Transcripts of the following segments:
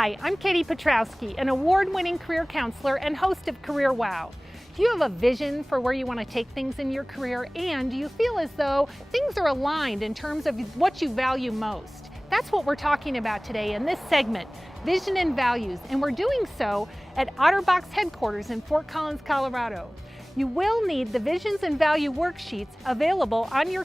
Hi, I'm Katie Petrowski, an award-winning career counselor and host of Career Wow. Do you have a vision for where you want to take things in your career, and do you feel as though things are aligned in terms of what you value most? That's what we're talking about today in this segment, Vision and Values, and we're doing so at OtterBox headquarters in Fort Collins, Colorado. You will need the Visions and Value worksheets available on your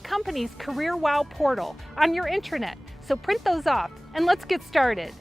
company's Career Wow portal on your intranet, so print those off and let's get started.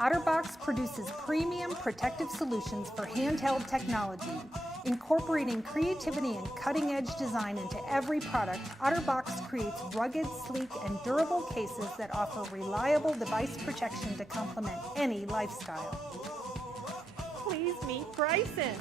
OtterBox produces premium protective solutions for handheld technology. Incorporating creativity and cutting-edge design into every product, OtterBox creates rugged, sleek, and durable cases that offer reliable device protection to complement any lifestyle. Please meet Bryson.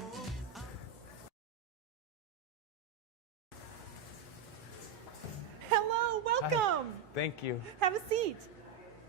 Hello, welcome. Hi. Thank you. Have a seat.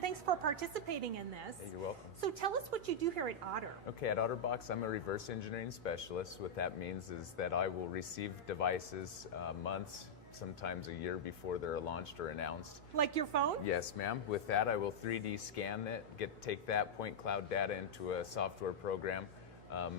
Thanks for participating in this. Hey, you're welcome. So tell us what you do here at Otter. Okay, at OtterBox, I'm a reverse engineering specialist. What that means is that I will receive devices months, sometimes a year before they're launched or announced. Like your phone? Yes, ma'am. With that, I will 3D scan it, take that point cloud data into a software program,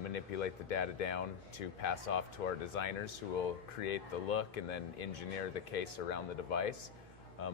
manipulate the data down to pass off to our designers who will create the look and then engineer the case around the device.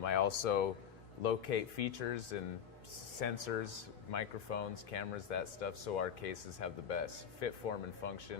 I also locate features and sensors, microphones, cameras, that stuff, so our cases have the best fit, form, and function,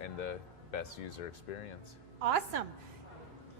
and the best user experience. Awesome.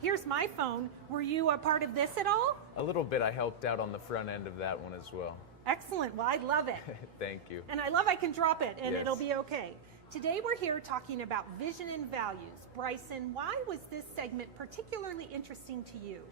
Here's my phone. Were you a part of this at all? A little bit. I helped out on the front end of that one as well. Excellent. Well, I love it. Thank you. And I love I can drop it and Yes. It'll be okay. Today we're here talking about vision and values. Bryson, why was this segment particularly interesting to you?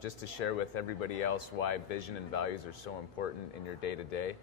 Just to share with everybody else why vision and values are so important in your day-to-day,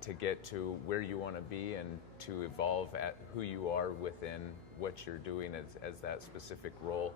to get to where you want to be and to evolve at who you are within what you're doing as that specific role,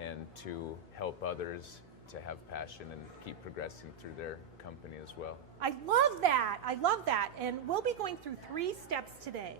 and to help others to have passion and keep progressing through their company as well. I love that. I love that. And we'll be going through 3 steps today.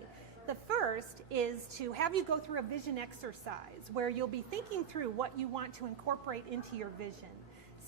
The first is to have you go through a vision exercise where you'll be thinking through what you want to incorporate into your vision.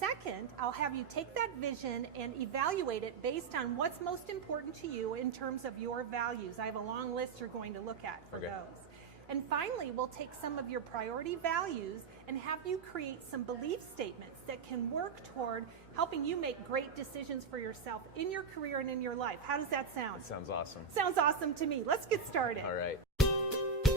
Second, I'll have you take that vision and evaluate it based on what's most important to you in terms of your values. I have a long list you're going to look at for those. And finally, we'll take some of your priority values and have you create some belief statements that can work toward helping you make great decisions for yourself in your career and in your life. How does that sound? That sounds awesome. Sounds awesome to me. Let's get started. All right.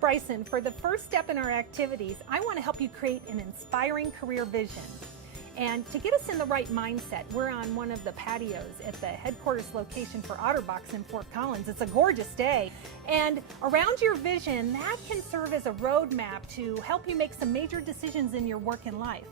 Bryson, for the first step in our activities, I want to help you create an inspiring career vision. And to get us in the right mindset, we're on one of the patios at the headquarters location for OtterBox in Fort Collins. It's a gorgeous day. And around your vision, that can serve as a roadmap to help you make some major decisions in your work and life.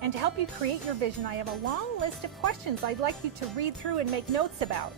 And to help you create your vision, I have a long list of questions I'd like you to read through and make notes about.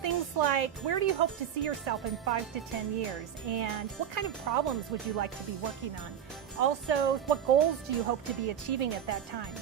Things like, where do you hope to see yourself in 5 to 10 years? And what kind of problems would you like to be working on? Also, what goals do you hope to be achieving at that time?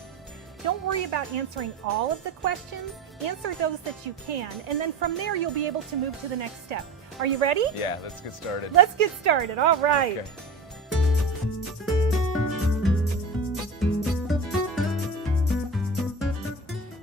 Don't worry about answering all of the questions. Answer those that you can, and then from there you'll be able to move to the next step. Are you ready? Yeah, let's get started. Let's get started. All right. Okay.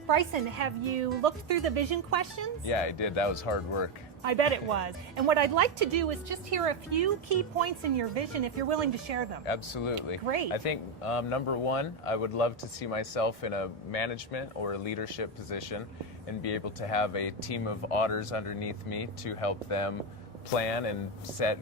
Bryson, have you looked through the vision questions? Yeah, I did. That was hard work. I bet it was. And what I'd like to do is just hear a few key points in your vision if you're willing to share them. Absolutely. Great. I think number one, I would love to see myself in a management or a leadership position and be able to have a team of otters underneath me to help them plan and set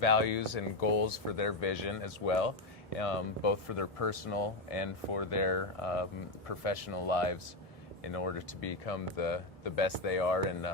values and goals for their vision as well, both for their personal and for their professional lives, in order to become the best they are and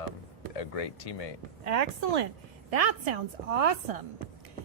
a great teammate. Excellent. That sounds awesome.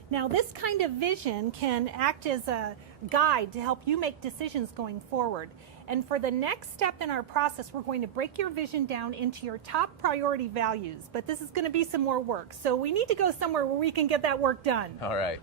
Now, this kind of vision can act as a guide to help you make decisions going forward. And for the next step in our process, we're going to break your vision down into your top priority values. But this is going to be some more work. So we need to go somewhere where we can get that work done. All right.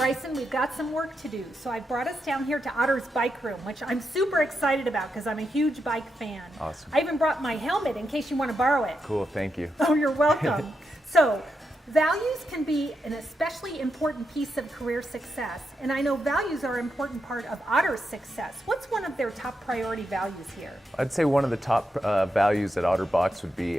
Bryson, we've got some work to do. So I brought us down here to Otter's Bike Room, which I'm super excited about because I'm a huge bike fan. Awesome. I even brought my helmet in case you want to borrow it. Cool, thank you. Oh, you're welcome. So Values can be an especially important piece of career success, and I know values are an important part of Otter's success. What's one of their top priority values here? I'd say one of the top values at OtterBox would be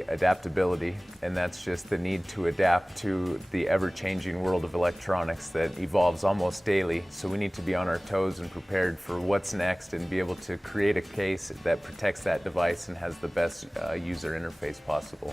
adaptability, and that's just the need to adapt to the ever-changing world of electronics that evolves almost daily. So we need to be on our toes and prepared for what's next and be able to create a case that protects that device and has the best user interface possible.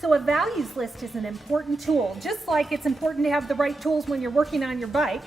So a values list is an important tool, just like it's important to have the right tools when you're working on your bike.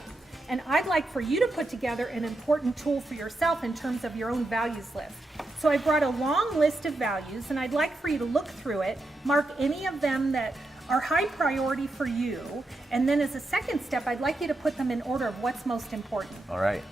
And I'd like for you to put together an important tool for yourself in terms of your own values list. So I brought a long list of values, and I'd like for you to look through it, mark any of them that are high priority for you, and then as a second step, I'd like you to put them in order of what's most important. All right.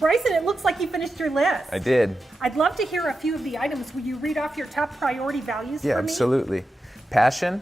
Bryson, it looks like you finished your list. I did. I'd love to hear a few of the items. Will you read off your top priority values Yeah, for me? absolutely. Passion,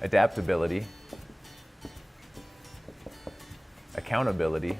adaptability, accountability,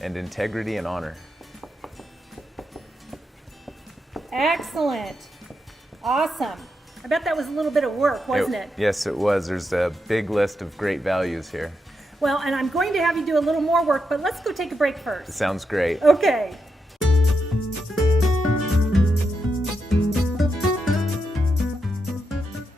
and integrity and honor. Excellent. Awesome. I bet that was a little bit of work, wasn't it? Yes, it was. There's a big list of great values here. Well, and I'm going to have you do a little more work, but let's go take a break first. Sounds great. Okay.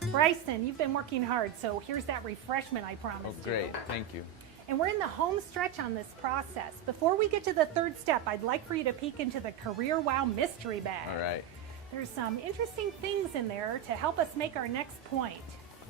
Bryson, you've been working hard, so here's that refreshment I promised Oh, great. Thank you. And we're in the home stretch on this process. Before we get to the third step, I'd like for you to peek into the Career Wow mystery bag. All right. There's some interesting things in there to help us make our next point.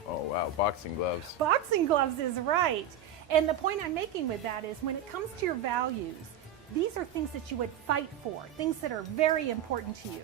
Oh, wow. Boxing gloves. Boxing gloves is right. And the point I'm making with that is when it comes to your values, these are things that you would fight for, things that are very important to you.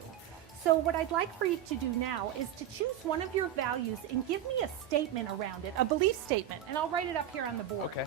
So what I'd like for you to do now is to choose one of your values and give me a statement around it, a belief statement, and I'll write it up here on the board. Okay.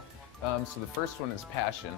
So the first one is passion.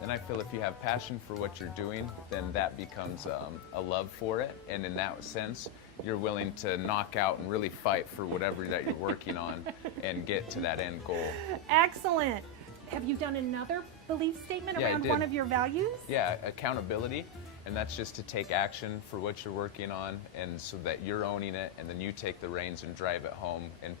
And I feel if you have passion for what you're doing, then that becomes a love for it. And in that sense, you're willing to knock out and really fight for whatever that you're working on and get to that end goal. Excellent. Have you done another belief statement Yeah, I around did. one of your values? Yeah, accountability. And that's just to take action for what you're working on, and so that you're owning it, and then you take the reins and drive it home and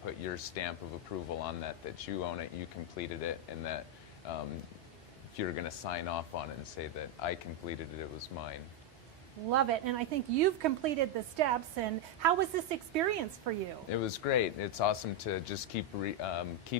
put your stamp of approval on that you own it, you completed it, and that you're going to sign off on it and say that I completed it, it was mine. Love it. And I think you've completed the steps. And how was this experience for you? It was great. It's awesome to just keep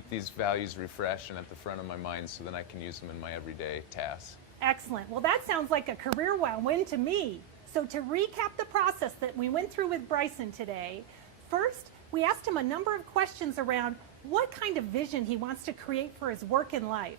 these values refreshed and at the front of my mind so then I can use them in my everyday tasks. Excellent. Well, that sounds like a career wow win to me. So to recap the process that we went through with Bryson today, first, we asked him a number of questions around what kind of vision he wants to create for his work and life.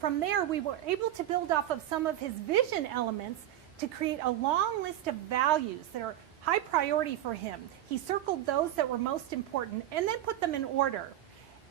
From there, we were able to build off of some of his vision elements to create a long list of values that are high priority for him. He circled those that were most important and then put them in order.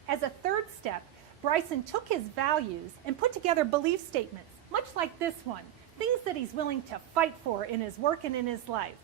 As a third step, Bryson took his values and put together belief statements, much like this one, things that he's willing to fight for in his work and in his life.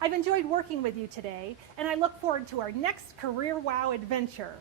I've enjoyed working with you today, and I look forward to our next Career Wow adventure.